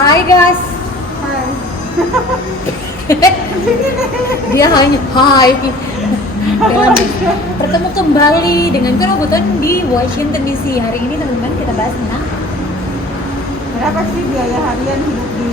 Hai guys. Hai. Dia hanya hai. Dan bertemu kembali dengan kerabutan di Washington DC. Hari ini teman-teman kita bahas tentang Berapa sih biaya harian hidup di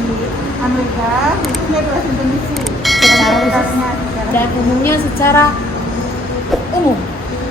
Amerika, khususnya di Washington DC? secara khusus Secara dan umumnya secara umum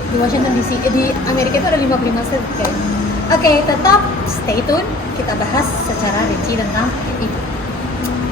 di Washington DC. Di Amerika itu ada 55 state, guys. Oke, tetap stay tune. Kita bahas secara rinci tentang itu.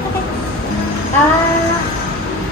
Oke.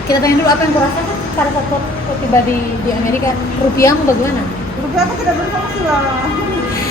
Kita tanya dulu apa yang kurasakan pada saat kau tiba di Amerika. Rupiahmu bagaimana? rupiah kan tidak berfungsi lah.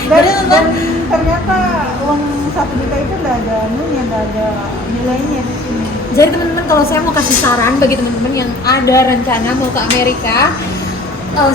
Jadi, Dan ternyata uang 1 juta itu nggak ada nggak ada nilainya di sini. Jadi teman-teman, kalau saya mau kasih saran bagi teman-teman yang ada rencana mau ke Amerika,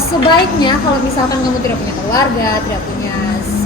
sebaiknya kalau misalkan kamu tidak punya keluarga, tidak punya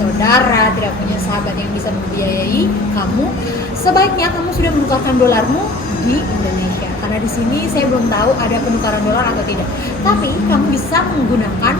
saudara, tidak punya sahabat yang bisa membiayai kamu, sebaiknya kamu sudah menukarkan dolarmu di Indonesia. Karena di sini saya belum tahu ada penukaran dolar atau tidak. Tapi kamu bisa menggunakan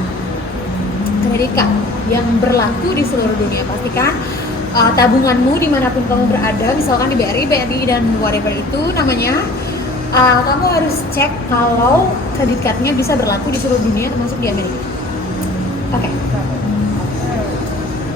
kredit card yang berlaku di seluruh dunia. Pastikan tabunganmu dimanapun kamu berada, misalkan di BRI, BNI, dan whatever itu namanya, kamu harus cek kalau kredit cardnya bisa berlaku di seluruh dunia termasuk di Amerika. Oke.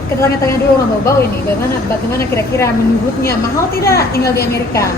Kita tanya-tanya dulu sama Bau ini, bagaimana kira-kira menurutnya mahal tidak tinggal di Amerika?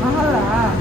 Mahal lah.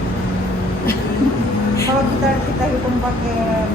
Kalau kita hitung pakai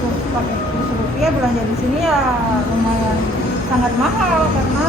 kurs rupiah, belanja di sini ya lumayan sangat mahal, karena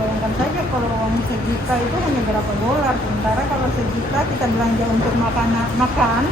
bayangkan saja kalau uang sejuta itu hanya berapa dolar, sementara kalau sejuta kita belanja untuk makan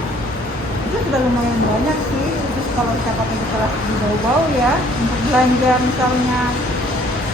itu sudah lumayan banyak sih. Terus kalau kita pakai di kelas di bau-bau ya, untuk belanja misalnya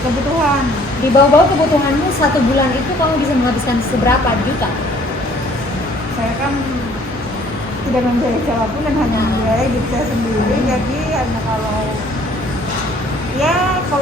kebutuhan Di bawah kebutuhanmu satu bulan itu kamu bisa menghabiskan seberapa juta? saya kan tidak membiayai siapapun dan hanya membiayai diri saya sendiri, jadi hanya kalau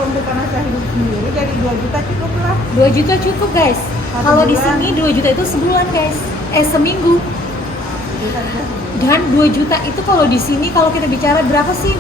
untuk karena saya hidup sendiri jadi 2 juta cukup lah. 2 juta cukup, guys. Kalau di sini 2 juta itu sebulan, guys. Seminggu. Dan 2 juta itu kalau di sini, kalau kita bicara berapa sih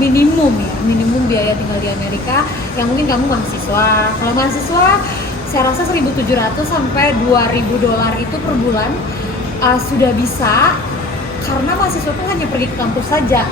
minimum biaya tinggal di Amerika yang mungkin kamu mahasiswa. Kalau mahasiswa saya rasa 1.700 sampai 2.000 dolar itu per bulan sudah bisa, karena mahasiswa itu hanya pergi ke kampus saja,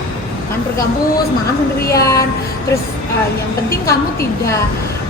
kan, per kampus, makan sendirian. Terus yang penting kamu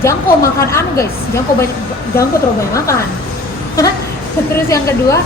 jangan kau makan guys, jangan kau terlalu banyak makan. Terus yang kedua,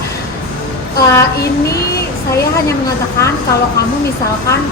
ini saya hanya mengatakan kalau kamu misalkan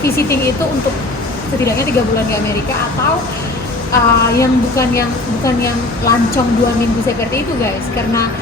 visiting itu untuk setidaknya 3 bulan di Amerika, atau yang bukan yang lancong 2 minggu seperti itu, guys, karena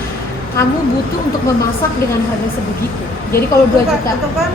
kamu butuh untuk memasak dengan harga sebegitu. Jadi kalau 2 juta itu kan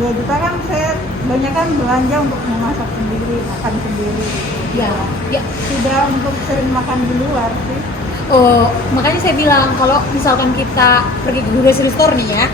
2 juta kan saya banyak kan belanja untuk memasak sendiri, makan sendiri. ya Tidak untuk sering makan di luar sih. Makanya saya bilang kalau misalkan kita pergi ke grocery store nih ya,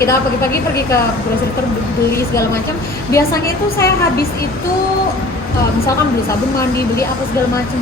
kita pagi-pagi pergi ke grocery store beli segala macam, biasanya itu saya habis itu misalkan beli sabun mandi, beli apa segala macam,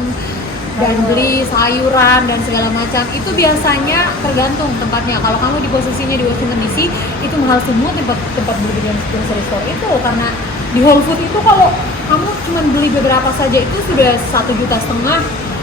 dan beli sayuran dan segala macam. Itu biasanya tergantung tempatnya. Kalau kamu di posisinya di Washington DC, itu mahal semua tempat beli di grocery store itu, karena di Whole Food itu kalau kamu cuma beli beberapa saja itu sudah 1,5 juta,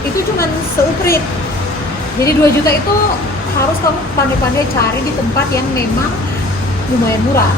itu cuma seuprit. Jadi 2 juta itu harus kamu pandai-pandai cari di tempat yang memang lumayan murah.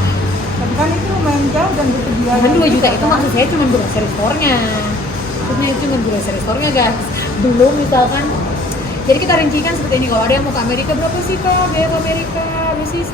Tapi kan itu lumayan jauh dan butuh biaya. Dan 2 juta itu maksud saya cuma grocery store-nya. Maksudnya itu cuma grocery store-nya, guys. Belum misalkan, jadi kita rincikan seperti ini. Kalau ada yang mau ke Amerika, berapa sih Pak biaya ke Amerika?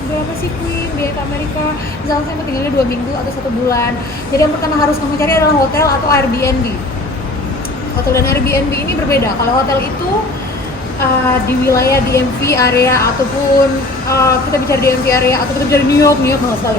Berapa sih Queen biaya ke Amerika? Misalkan saya mau tinggalnya 2 minggu atau 1 bulan. Jadi yang pertama harus kamu cari adalah hotel atau Airbnb. Hotel dan Airbnb ini berbeda. Kalau hotel itu di wilayah DMV area, ataupun kita bicara DMV area, atau kita bicara New York mahal sekali,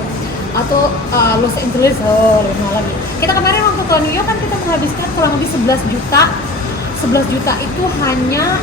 atau Los Angeles, lebih mahal lagi. Kita kemarin waktu ke New York kan kita menghabiskan kurang lebih 11 juta. 11 juta itu hanya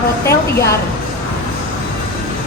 hotel 3 hari.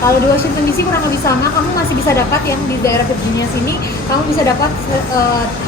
Kalau di Washington DC kurang lebih sama, kamu masih bisa dapat yang di daerah Virginia sini, kamu bisa dapat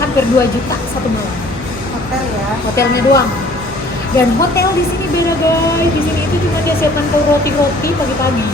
hampir 2 juta satu malam. Hotel ya. Hotelnya doang. Dan hotel di sini beda, guys. Di sini itu cuma dia siapkan kau roti pagi-pagi.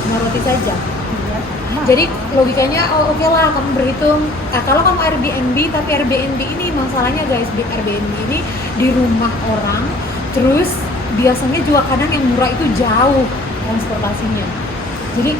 Cuma roti saja. Iya. Jadi logikanya oke lah kamu berhitung. Nah, kalau kamu Airbnb, tapi Airbnb ini masalahnya guys, di Airbnb ini di rumah orang, terus biasanya juga kadang yang murah itu jauh transportasinya. Jadi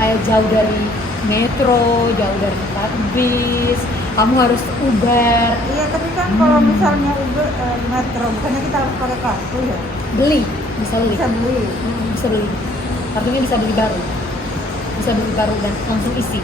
kayak jauh dari metro, jauh dari tempat bis, kamu harus Uber. Iya, tapi kan kalau misalnya Uber metro, bukannya kita harus pakai kartu ya? Beli, bisa beli. Bisa beli. Bisa beli. Kartunya bisa beli baru. Bisa beli baru dan langsung isi.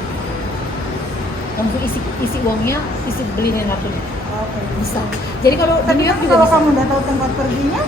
Langsung isi uangnya, isi beli dengan kartunya. Oke. Bisa. Jadi kalau di Tapi New York kan juga kalau bisa. kamu udah tahu tempat perginya,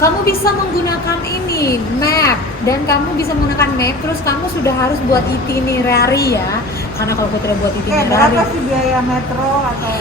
Kamu bisa menggunakan ini map dan kamu bisa menggunakan map terus kamu sudah harus buat itinerary ya, karena kalau kita buat kayak itinerary berapa sih biaya metro atau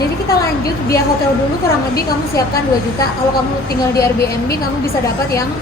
jadi kita lanjut biaya hotel dulu, kurang lebih kamu siapkan 2 juta. Kalau kamu tinggal di Airbnb kamu bisa dapat yang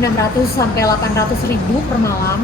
600 sampai 800 ribu per malam.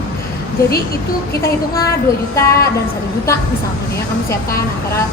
Jadi itu kita hitunglah 2 juta dan 1 juta misalkan ya, kamu siapkan antara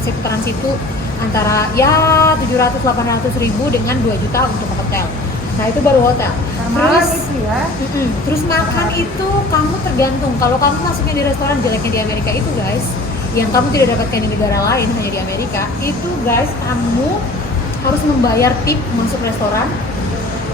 sekitaran situ antara ya 700-800 ribu dengan 2 juta untuk hotel. Nah itu baru hotel. per malam Terus itu ya? terus makan itu kamu tergantung. Kalau kamu masuknya di restoran jeleknya di Amerika itu guys, yang kamu tidak dapatkan di negara lain hanya di Amerika, itu guys kamu harus membayar tip masuk restoran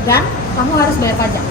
dan kamu harus bayar pajak.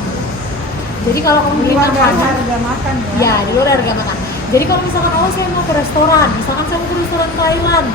Jadi kalau kamu Di beli luar makanan, harga makan ya? ya di luar harga makan. Jadi kalau misalkan saya mau ke restoran, misalkan saya mau ke restoran Thailand,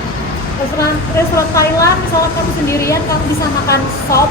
restoran Thailand, misalkan kamu sendirian, kamu bisa makan sup,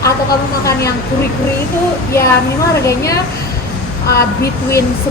atau kamu makan yang kuri-kuri itu ya minimal harganya between 10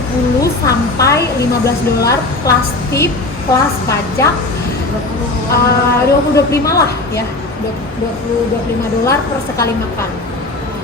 sampai 15 dolar plus tip plus pajak 20-25 lah ya, 20-25 dolar per sekali makan.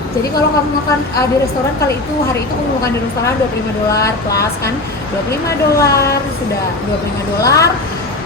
Jadi kalau kamu makan di restoran kali itu, hari itu kamu makan di restoran 25 dolar plus kan 25 dolar, sudah 25 dolar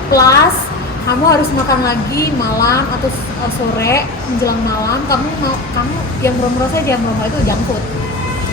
plus kamu harus makan lagi malam atau sore menjelang malam. Kamu yang murah-murah saja, yang murah itu junk food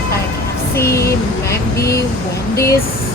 kayak KFC, McD, Wendy's,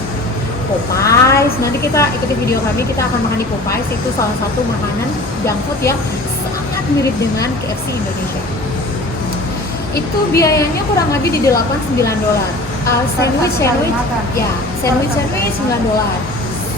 Popeyes. Nanti kita ikuti video kami, kita akan makan di Popeyes. Itu salah satu makanan junk food yang sangat mirip dengan KFC Indonesia. Itu biayanya kurang lebih di 8-9 dolar. Sandwich ya, sandwich 9 dolar.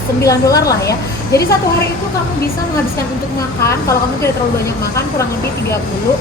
9 dolar lah ya. Jadi satu hari itu kamu bisa menghabiskan untuk makan, kalau kamu tidak terlalu banyak makan, kurang lebih 30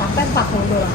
sampai 40 dolar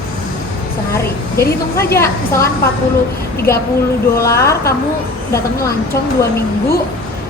sehari. Jadi hitung saja, misalkan 30 dolar, kamu datangnya lancong 2 minggu,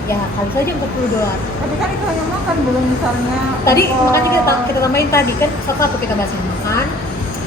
ya kali saja 40 dolar. Tapi kan itu hanya makan, belum misalnya Tadi makanya kita tambahin tadi kan satu kita bahas makan.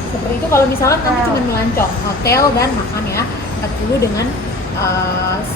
Seperti itu kalau misalkan kamu cuma melancong hotel dan makan ya 40 dengan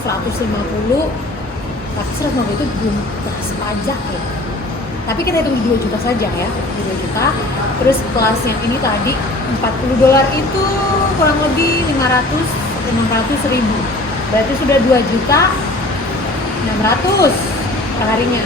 150, tapi 150 itu belum plus pajak ya. Tapi kita hitung di 2 juta saja ya, di 2 juta. Terus plus yang ini tadi 40 dolar itu kurang lebih 500 ribu. Berarti sudah 2 juta 600 per harinya.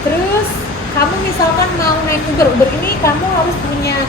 Terus kamu misalkan mau naik Uber ini kamu harus punya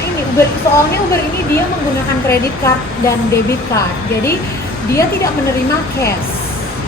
ini Uber, soalnya Uber ini dia menggunakan credit card dan debit card. Jadi dia tidak menerima cash.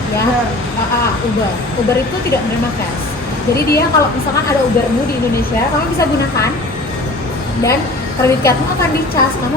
Ya, Uber itu tidak menerima cash. Jadi dia kalau misalkan ada Ubermu di Indonesia, kamu bisa gunakan dan kredit cardmu akan dicas. Kamu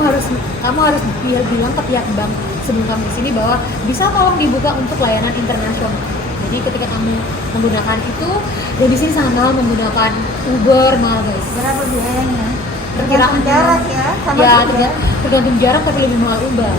harus bilang ke pihak bank sebelum kamu di sini bahwa bisa tolong dibuka untuk layanan internasional. Jadi ketika kamu menggunakan itu, dan di sini sangat mahal menggunakan Uber, mahal guys. berapa biayanya? Perkiraan jarak ya, sama ya, juga. tergantung jarak tapi lebih mahal Uber.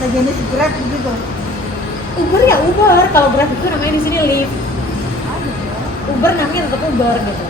Sejenis Grab gitu. Uber ya Uber, kalau Grab itu namanya di sini Lyft. Uber namanya tetap Uber gitu.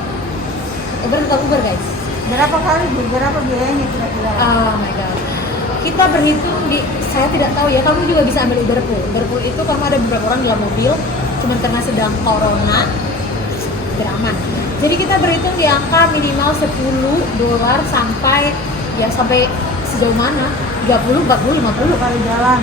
Uber tetap Uber guys. Berapa kali bu? Berapa biayanya kira-kira? Oh my god. Kita berhitung saya tidak tahu ya. Kamu juga bisa ambil Uber Pool. Uber Pool itu kamu ada beberapa orang dalam mobil, cuman karena sedang corona beraman. Jadi kita berhitung di angka minimal 10 dolar sampai sejauh mana? 30, 40, 50 Kali jalan.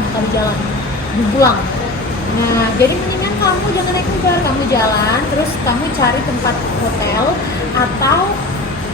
pulang. Nah, jadi mendingan kamu jangan naik Uber, kamu jalan, terus kamu cari tempat hotel atau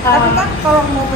Tapi kan kalau mau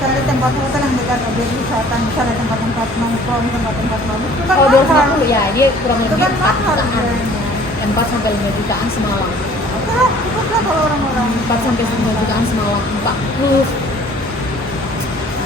cari tempat hotel yang dekat objek wisata, misalnya tempat-tempat nongkrong, tempat-tempat bagus, itu kan kalau mahal. 250 ya dia kurang Itu lebih kan 4 mahal jutaan. biayanya. 4 sampai 5 jutaan semalam. Oke lah, cukup lah kalau orang-orang 4 sampai 5 jutaan semalam. 40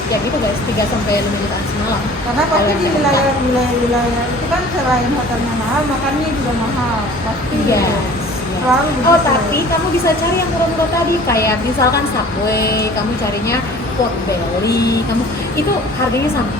ya gitu guys, 3 sampai 5 jutaan semalam. Karena pasti Kalau di yang wilayah itu kan selain hotelnya mahal, makannya juga mahal. Pasti. Yes. Selalu Oh, begitu. tapi kamu bisa cari yang murah-murah tadi, kayak misalkan Subway, kamu carinya Potbelly, kamu itu harganya sama.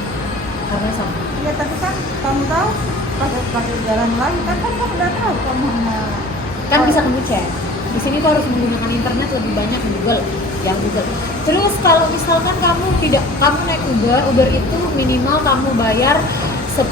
Harganya sama. Iya, tapi kan kamu tahu pakai jalan lagi kan kamu udah tahu kamu hanya Kan bisa kamu cek. Di sini tuh harus menggunakan internet lebih banyak Google, yang Google. Terus kalau misalkan kamu naik Uber itu minimal kamu bayar $10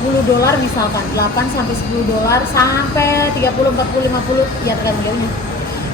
misalkan, 8 sampai $10 sampai 30, 40, 50 ya tergantung jauhnya.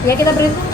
Ya kita berhitung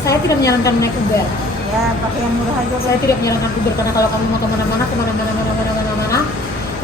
saya tidak menyarankan naik Uber. ya pakai yang murah aja. Saya tidak menyarankan Uber karena kalau kamu mau kemana-mana,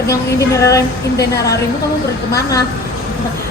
tergantung itinerarimu kamu pergi kemana.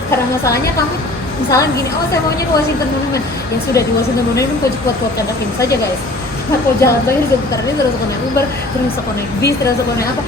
Karena masalahnya kamu misalnya gini, oh saya maunya di Washington Monument, ya sudah di Washington Monument kau kuat-kuatkan kakimu saja guys. Nah, kau jalan lagi di seputar ini terus kau naik Uber, terus kau naik bis, terus kau naik apa,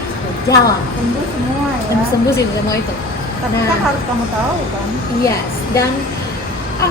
jalan. Tembus semua ya. Tembus sih semua itu. Tapi Nah, kan harus kamu tahu kan. yes, dan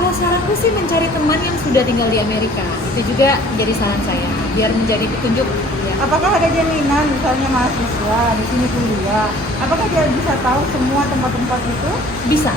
saranku sih mencari teman yang sudah tinggal di Amerika. Itu juga jadi saran saya, biar menjadi petunjuk. Ya. Apakah ada jaminan misalnya mahasiswa di sini kuliah? Apakah dia bisa tahu semua tempat-tempat itu? Bisa,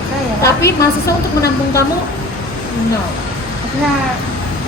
Bisa ya. tapi mahasiswa untuk menampung kamu, no. Maksudnya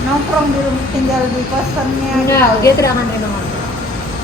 nongkrong di rumah, tinggal di kosannya. No, dia tidak akan terima kamu.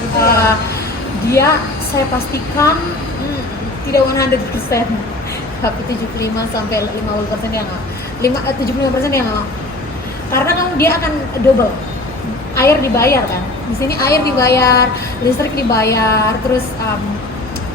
Gitu ya. Dia saya pastikan tidak 100%, tapi 75 sampai 50% dia nggak, 75% dia nggak mau. Karena dia akan double. Air dibayar kan, di sini air dibayar, listrik dibayar, terus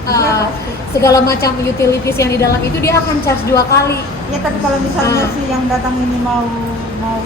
Iya, pasti. segala macam utilities yang di dalam itu dia akan charge 2 kali. Ya tapi kalau misalnya Ah. si yang datang ini mau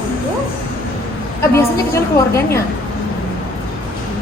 itu, Biasanya kecuali keluarganya.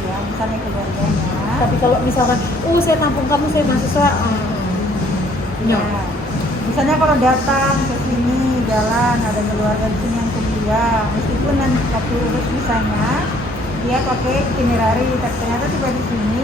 iya misalnya keluarganya. Tapi kalau misalkan, saya tampung kamu, saya mahasiswa, Ya. no. Misalnya kalau datang ke sini jalan ada keluarga di sini yang kuliah, meskipun nanti waktu urus visanya dia pakai itinerary, tapi ternyata tiba di sini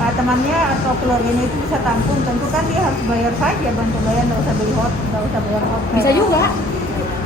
temannya atau keluarganya itu bisa tampung, tentu kan dia harus bayar saja, bantu bayar, nggak usah beli nggak usah bayar hotel. Bisa juga,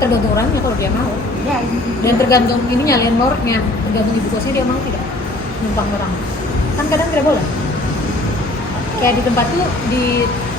tergantung orangnya kalau dia mau. Ya, Dan tergantung ininya, landlordnya, tergantung ibu kosnya dia mau tidak numpang orang. Kan kadang tidak boleh. Kayak di tempat tuh, di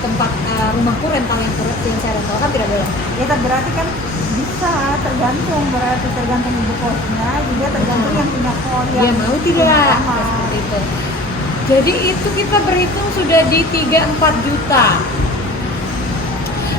tempat rumahku rental yang saya rental kan tidak boleh. ya tapi berarti kan bisa tergantung ibu kosnya, juga tergantung yang punya kos Dia mau tidak punya nah, kamar. seperti itu. Jadi itu kita berhitung sudah di 3-4 juta.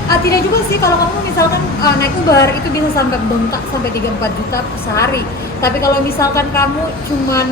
Tidak juga sih kalau kamu misalkan naik Uber itu bisa sampai bengkak sampai 3-4 juta sehari. Tapi kalau misalkan kamu cuman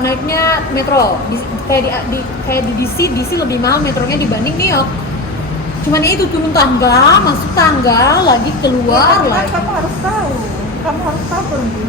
naiknya metro, kayak di DC lebih mahal metronya dibanding New York. Cuman ya itu turun tangga, masuk tangga, lagi keluar Ya, tapi kan lagi. kamu harus tahu turun di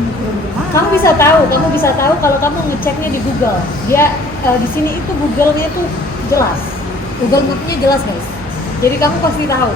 mana. Kamu bisa tahu kalau kamu ngeceknya di Google. Dia di sini itu Google-nya tuh jelas. Google Map-nya jelas, guys. Jadi kamu pasti tahu.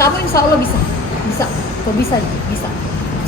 Kamu insya Allah bisa. Kok bisa?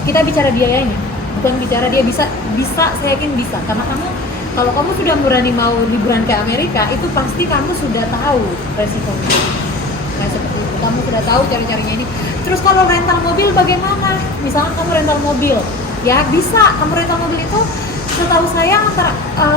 Kita bicara biayanya, bukan bicara dia bisa. Saya yakin bisa. Karena kalau kamu sudah berani mau liburan ke Amerika, itu pasti kamu sudah tahu resikonya. Kayak seperti itu. Kamu sudah tahu cari-carinya ini. Terus kalau rental mobil bagaimana? Misalkan kamu rental mobil, ya bisa. Kamu rental mobil itu setahu saya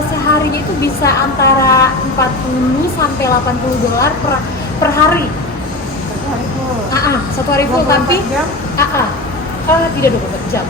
seharinya itu bisa antara 40 sampai $80 per hari. Satu hari full. Satu hari full, 24 tapi jam? tidak 24 jam.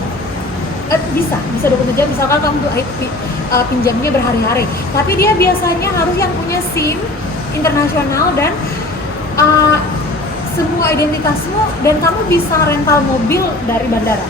Bisa 24 jam misalkan kamu pinjamnya berhari-hari. Tapi dia biasanya harus yang punya SIM internasional dan semua identitasmu, dan kamu bisa rental mobil dari bandara.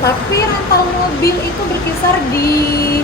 Tapi rental mobil itu berkisar di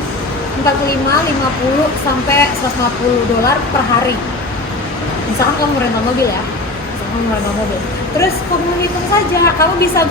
45, 50 sampai $150 per hari. Misalkan kamu rental mobil ya. Terus kamu hitung saja, kamu bisa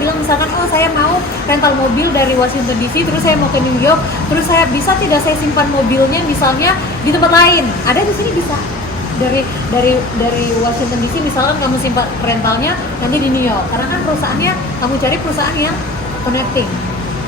bilang misalkan, saya mau rental mobil dari Washington DC, terus saya mau ke New York, terus saya simpan mobilnya misalnya di tempat lain. Ada di sini bisa. Dari Washington DC misalkan kamu simpan rentalnya nanti di New York, karena kan kamu cari perusahaan yang connecting.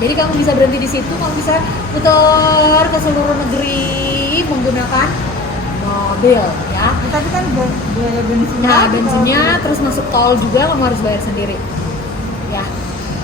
Jadi kamu bisa berhenti di situ, kamu bisa putar ke seluruh negeri menggunakan mobil ya. Tapi kan biaya bensinnya. Bensinnya terus masuk tol juga kamu harus bayar sendiri. Ya.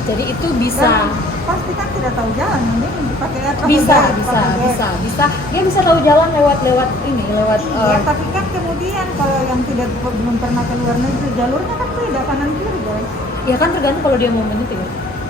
Jadi itu bisa. Dan pasti kan tidak tahu jalan, mending dipakai apa? Bisa, Pakai bisa, Grab. bisa. Dia bisa tahu jalan lewat ini, lewat Ya, tapi kan kemudian kalau yang belum pernah ke luar negeri, jalurnya kan beda kanan kiri guys. ya kan tergantung kalau dia mau menyetir.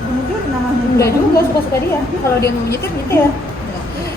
Bunuh diri namanya. Enggak juga, suka-suka dia. Kalau dia mau menyetir, nyetir.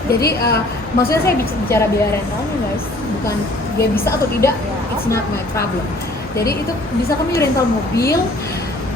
Jadi maksudnya saya bicara biaya rentalnya guys, bukan dia bisa atau tidak, it's not my problem. Jadi itu bisa kamu rental mobil,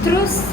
terus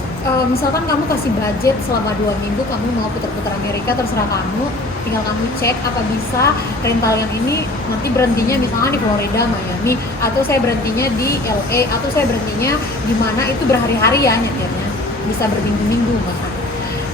misalkan kamu kasih budget selama 2 minggu kamu mau putar-putar Amerika, terserah kamu, tinggal kamu cek apa bisa rental yang ini nanti berhentinya misalnya di Florida, Miami, atau saya berhentinya di LA, atau saya berhentinya di mana itu berhari-hari ya nyetirnya, bisa berminggu-minggu bahkan.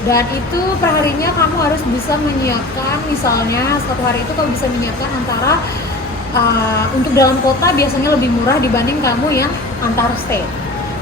Dan itu perharinya kamu harus bisa menyiapkan, misalnya satu hari itu kamu bisa menyiapkan antara untuk dalam kota biasanya lebih murah dibanding kamu yang antar state.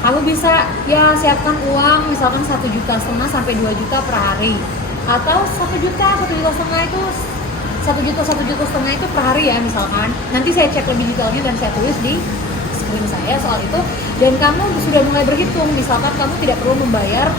Kamu bisa ya siapkan uang misalkan 1,5 juta sampai 2 juta per hari, atau 1 juta, 1,5 juta itu 1 juta itu per hari ya misalkan. Nanti saya cek lebih detailnya dan saya tulis di screen saya soal itu. Dan kamu sudah mulai berhitung, misalkan kamu tidak perlu membayar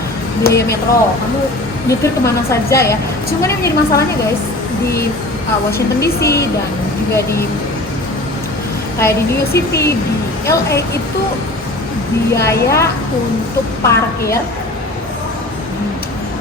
biaya metro, kamu nyetir kemana saja ya. Cuman yang menjadi masalahnya guys, di Washington DC dan juga di kayak di New York City, di LA itu biaya untuk parkir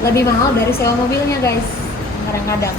lebih mahal dari sewa mobilnya guys kadang-kadang.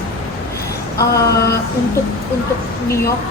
Untuk New York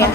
ya,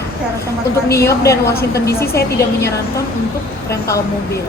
untuk New York dan Washington DC saya tidak menyarankan untuk rental mobil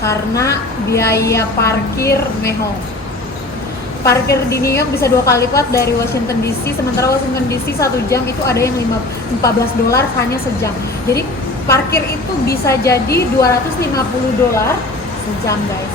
karena biaya parkir mehong. Parkir di New York bisa 2 kali lipat dari Washington DC, sementara Washington DC 1 jam itu ada yang $14 hanya sejam. Jadi parkir itu bisa jadi $250 sejam guys.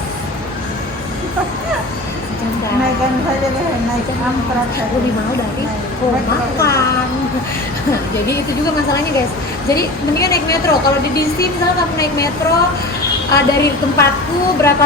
Sejam guys. Naikkan saja deh, naikkan Amtrak saja. Lebih mahal dari makan. Jadi itu juga masalahnya guys. Jadi mendingan naik metro. Kalau di DC misalnya kamu naik metro dari tempatku berapa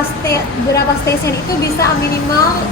stasiun itu bisa minimal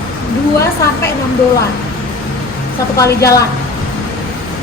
$2-6 satu kali jalan.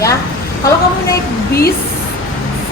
Ya. Kalau kamu naik bis,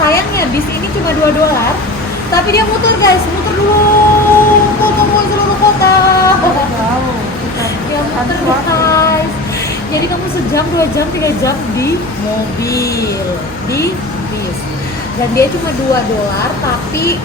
sayangnya bis ini cuma $2, tapi dia muter guys, muter seluruh kota. Dia muter guys. Jadi kamu sejam, 2 jam, 3 jam di mobil, di bis. Dan dia cuma $2, tapi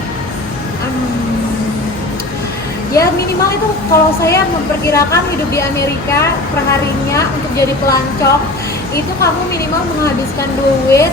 ya minimal itu kalau saya memperkirakan hidup di Amerika perharinya untuk jadi pelancong itu kamu minimal menghabiskan duit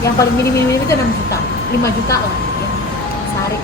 yang paling minim itu 6 juta, 5 juta lah ya, sehari.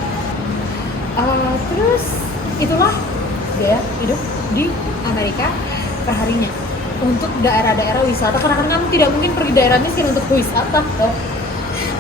Terus itulah ya hidup di Amerika perharinya untuk daerah-daerah wisata, karena kan kamu tidak mungkin pergi daerah miskin untuk wisata.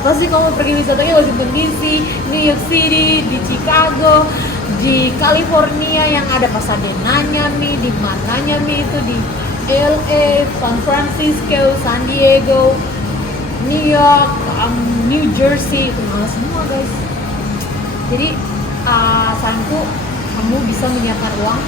Pasti kamu pergi wisatanya Washington DC, New York City, di Chicago, di California yang ada Pasadena-nya nih, di mananya nih itu di LA, San Francisco, San Diego, New York, New Jersey, itu mahal semua guys. Jadi saranku kamu bisa menyiapkan uang.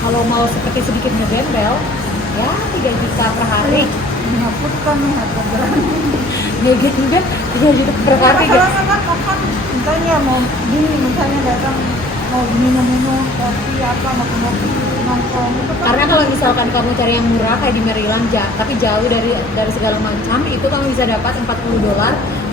Kalau mau seperti sedikit ngegembel, ya 3 juta per hari. Menakutkan nih harga berat. Ngegit juga 3 juta per hari guys. Kalau memang makan, misalnya mau gini, misalnya datang mau minum kopi apa, mau kopi nongkrong itu kan. Karena kalau misalkan kamu cari yang murah kayak di Maryland tapi jauh dari segala macam, itu kamu bisa dapat $40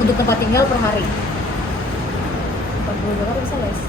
untuk tempat tinggal per hari. $40 bisa guys.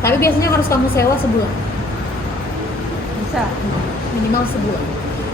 Tapi biasanya harus kamu sewa sebulan. Bisa. Minimal sebulan.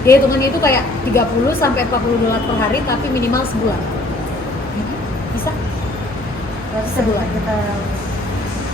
Ya hitungannya itu kayak $30-40 per hari tapi minimal sebulan. Bisa? Sebulan. Kita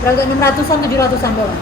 Berarti $600-700.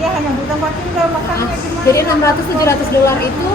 iya hanya untuk tempat tinggal, makannya gimana? Jadi $600-700 itu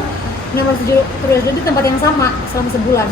$600-700 di tempat yang sama selama sebulan.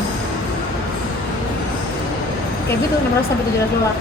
Kayak gitu $600-700.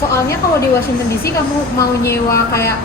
Soalnya kalau di Washington DC kamu mau nyewa kayak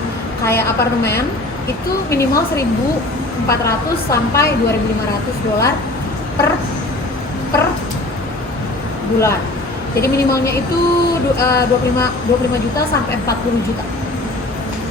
apartemen itu minimal $1.400 sampai $2.500 per bulan. Jadi minimalnya itu 25 juta sampai 40 juta.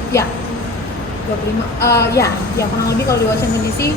Ya. 25 ya kurang lebih kalau di Washington DC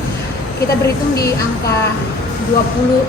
kita berhitung di angka 20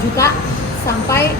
juta sampai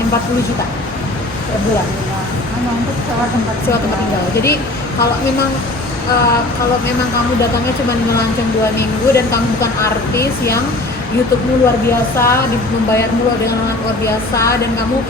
40 juta per bulan. hanya untuk sewa tempat tinggal. Jadi kalau memang kamu datangnya cuma melancong 2 minggu dan kamu bukan artis yang YouTube-mu luar biasa, membayarmu dengan luar biasa, dan kamu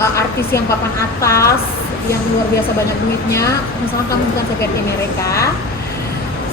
artis yang papan atas, yang luar biasa banyak duitnya, misalnya kamu bukan seperti mereka,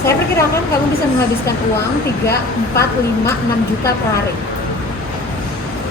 saya perkirakan kamu bisa menghabiskan uang 3, 4, 5, 6 juta per hari.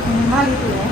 Minimal itu ya.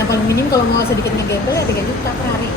Yang paling minim kalau mau sedikit nge-gamble ya 3 juta per hari.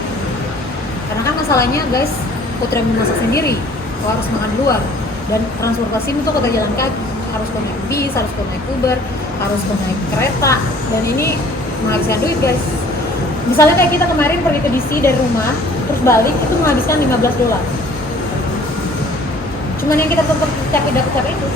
Karena kan masalahnya guys, Putra memasak sendiri, kau harus makan di luar, dan transportasi itu kau jalan kaki, harus kau naik bis, harus kau naik Uber, harus kau naik kereta, dan ini menghabiskan duit guys. Misalnya kayak kita kemarin pergi ke DC dari rumah, terus balik itu menghabiskan $15. Cuman yang kita tetap capek itu,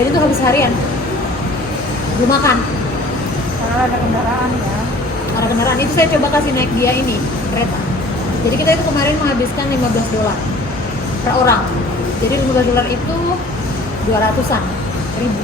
jadi itu habis harian, belum makan. Karena ada kendaraan ya. Ada kendaraan itu saya coba kasih naik dia ini kereta. Jadi kita itu kemarin menghabiskan $15 per orang. Jadi $15 itu 200-an ribu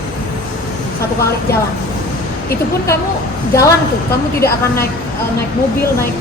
satu kali jalan. Itu pun kamu jalan tuh, kamu tidak akan naik mobil, naik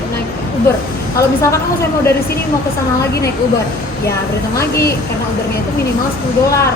Uber. Kalau misalkan saya mau dari sini mau ke sana lagi naik Uber, ya berhitung lagi karena Ubernya itu minimal $10,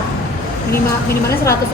minimalnya 140.000.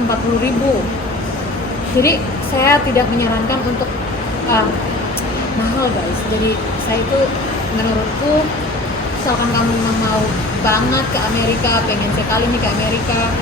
Jadi saya tidak menyarankan untuk mahal guys. Jadi saya itu menurutku, misalkan kamu memang mau banget ke Amerika, pengen sekali nih ke Amerika,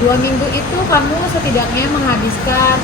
2 minggu itu kamu setidaknya menghabiskan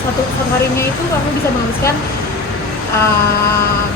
satu harinya itu kamu bisa menghabiskan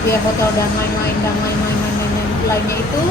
biaya hotel dan lain-lain lainnya itu,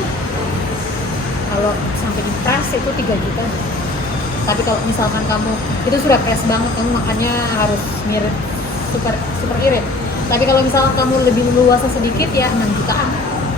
kalau sampai dipres itu 3 juta. Tapi kalau misalkan kamu itu sudah pres banget, kamu makannya harus mirip super irit. Tapi kalau misalkan kamu lebih luasa sedikit ya 6 jutaan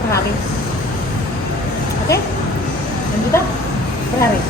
per hari. Oke? 6 juta per hari.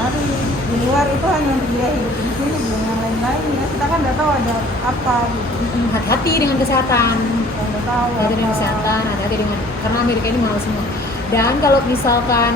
Hari di luar itu hanya untuk biaya hidup di sini, belum yang lain-lain ya. Kita kan nggak tahu ada apa gitu. Hati-hati dengan kesehatan. Kita nggak tahu. Hati-hati dengan kesehatan, hati-hati dengan, karena Amerika ini mahal semua. Dan kalau misalkan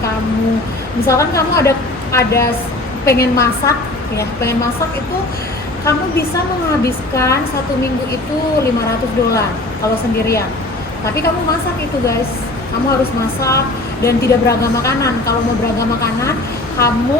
kamu ada pengen masak ya, pengen masak itu kamu bisa menghabiskan 1 minggu itu $500 kalau sendirian. Tapi kamu masak itu guys, kamu harus masak dan tidak beragam makanan. Kalau mau beragam makanan, kamu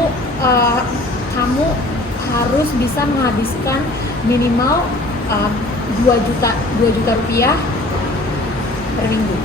harus bisa menghabiskan minimal 2 juta rupiah per minggu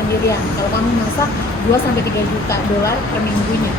sendirian. Kalau kamu masak 2-3 juta dolar per minggunya.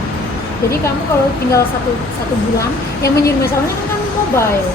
Jadi kamu kalau tinggal satu bulan, yang menjadi masalahnya kan kamu mobile.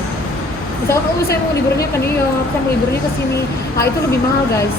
Misalkan saya mau liburnya ke New York, saya mau liburnya ke sini, itu lebih mahal guys.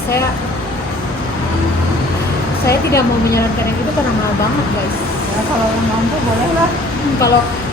Saya tidak mau menyarankan yang itu karena mahal banget guys. Ya, kalau yang mampu boleh lah.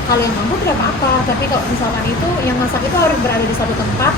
Kalau yang mampu tidak apa-apa, tapi kalau misalkan itu yang masak itu harus berada di satu tempat.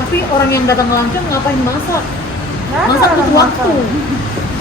Tapi orang yang datang melancong ngapain masak? Masak butuh waktu.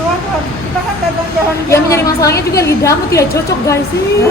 Kita kan datang jalan-jalan. Yang menjadi masalahnya juga lidahmu tidak cocok guys sih.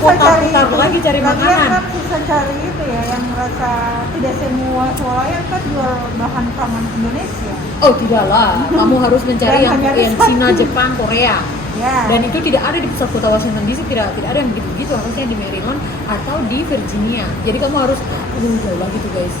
Kotak lagi cari makanan. Kan susah cari itu ya, yang merasa tidak semua swalayan kan jual bahan pangan Indonesia. Oh tidaklah, kamu harus mencari yang Cina, Jepang, Korea. Ya. Dan itu tidak ada di pusat kota Washington DC, tidak ada yang begitu-begitu, harusnya di Maryland atau di Virginia. Jadi kamu harus jauh lagi tuh guys.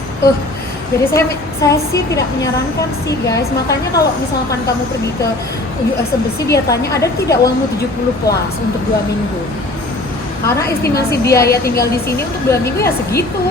Jadi saya sih tidak menyarankan sih guys. Makanya kalau misalkan kamu pergi ke US Embassy, dia tanya ada tidak uangmu 70 plus untuk 2 minggu. Karena estimasi biaya tinggal di sini untuk 2 minggu ya segitu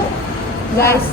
guys.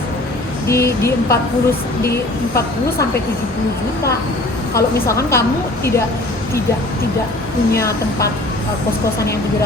Di 40 sampai 70 juta. Kalau misalkan kamu tidak punya tempat kos-kosan yang 600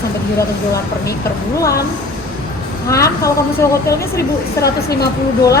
sampai $700 per bulan. Kan kalau kamu sewa hotelnya $1.150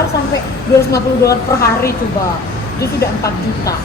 sampai $250 per hari, coba itu sudah 4 juta.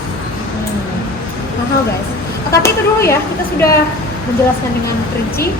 Mahal guys. Tapi itu dulu ya, kita sudah menjelaskan dengan rinci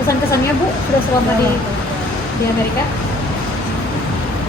kesan-kesannya Bu sudah selama di Amerika.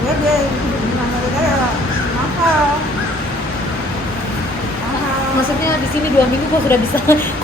Ya dia hidup di Amerika ya mahal. Maksudnya di sini 2 minggu kok sudah bisa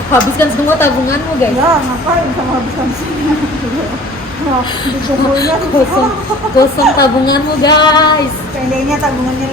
habiskan semua tabunganmu guys. Ya ngapain sama habiskan sini. Dikumpulnya kosong tabunganmu guys. Pendeknya tabungannya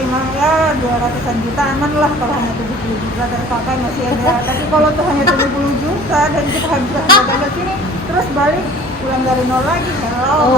200-an juta aman lah. Kalau hanya 70 juta terpakai masih ada. Tapi kalau tuh hanya 70 juta dan kita habiskan ke sini terus balik pulang dari nol lagi.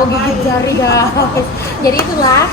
Gigit jari guys. Jadi itulah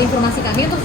informasi kami untuk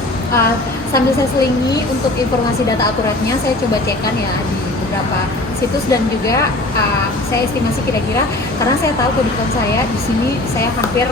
sambil saya selingi untuk informasi data akuratnya, saya coba cekkan ya di beberapa situs dan juga saya estimasi kira-kira karena saya tahu kebutuhan saya di sini saya hampir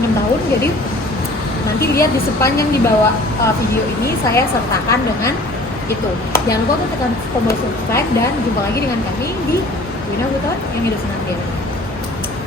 6 tahun, jadi nanti lihat di sepanjang di bawah video ini saya sertakan dengan itu. Jangan lupa untuk tekan tombol subscribe dan jumpa lagi dengan kami di Wina Buton yang hidup senang dia.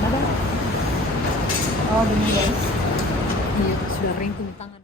Bye bye. Oh, gini guys. Iya, sudah ring tangan.